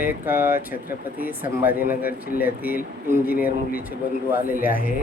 एक छत्रपती संभाजीनगर जिल्ह्यातील इंजिनियर मुलीचे बंधू आलेले आहे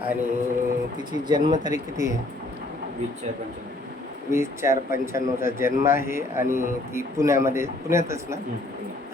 आणि तिची जन्मतारीख किती आहे? 20/4/95चा जन्म आहे आणि ती पुण्यातच ना?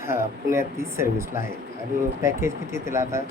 हां, पुण्यात ती सर्व्हिसला आहे आणि पॅकेज किती तिला आता?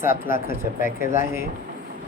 7 लाखाचं पॅकेज आहे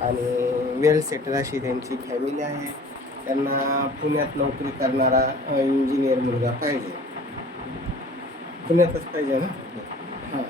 आणि वेल सेटल अशी त्यांची फॅमिली आहे. त्यांना पुण्यात नोकरी करणारा इंजिनियर मुलगा पाहिजे. पुण्यातच पाहिजे ना? हां.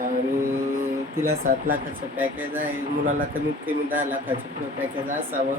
आणि तिला 7 लाखाचं पॅकेज आहे. मुलाला कमीत कमी 10 लाखाचं पुढं पॅकेज असावं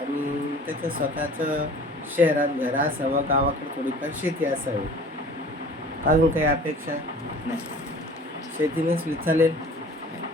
आणि त्याचं स्वतःचं शहरात घर असावं, गावाकडे थोडीफार शेती असावी. अजून काही अपेक्षा? नाही, शेती नसली चालेल?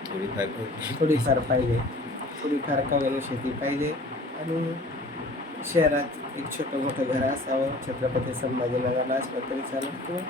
थोडीफार पाहिजे. पाहिजे. थोडीफार का होईना शेती पाहिजे आणि शहरात एक छोटं मोठं घर असावं. छत्रपती संभाजीनगरला असलं तरी चालेल किंवा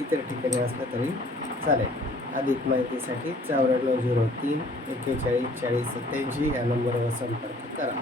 इतर ठिकाणी असलं तरी चालेल. अधिक माहितीसाठी 9403 41 40 87 या नंबरवर संपर्क करा.